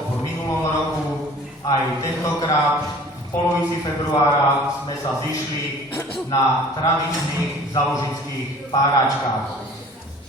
v minulom roku, aj tentokrát v polovici februára sme sa zišli na tradičných zalužických páračkách.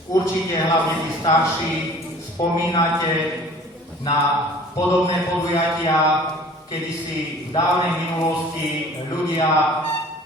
Určite hlavne tí starší spomínate na podobné podujatia, kedy si v dávnej minulosti ľudia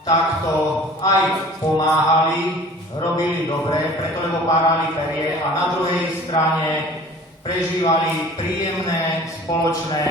takto aj pomáhali, robili dobre, preto lebo párali perie a na druhej strane prežívali príjemné spoločné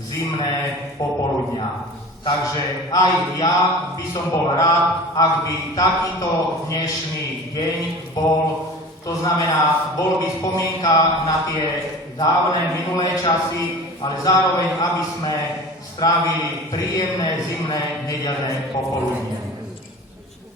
zimné popoludňa. Takže aj ja by som bol rád, ak by takýto dnešný deň bol, to znamená, bol by spomienka na tie dávne minulé časy, ale zároveň, aby sme strávili príjemné zimné nedeľné popoludne.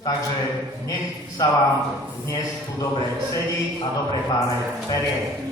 Takže nech sa vám dnes tu dobre sedí a dobre páre perie.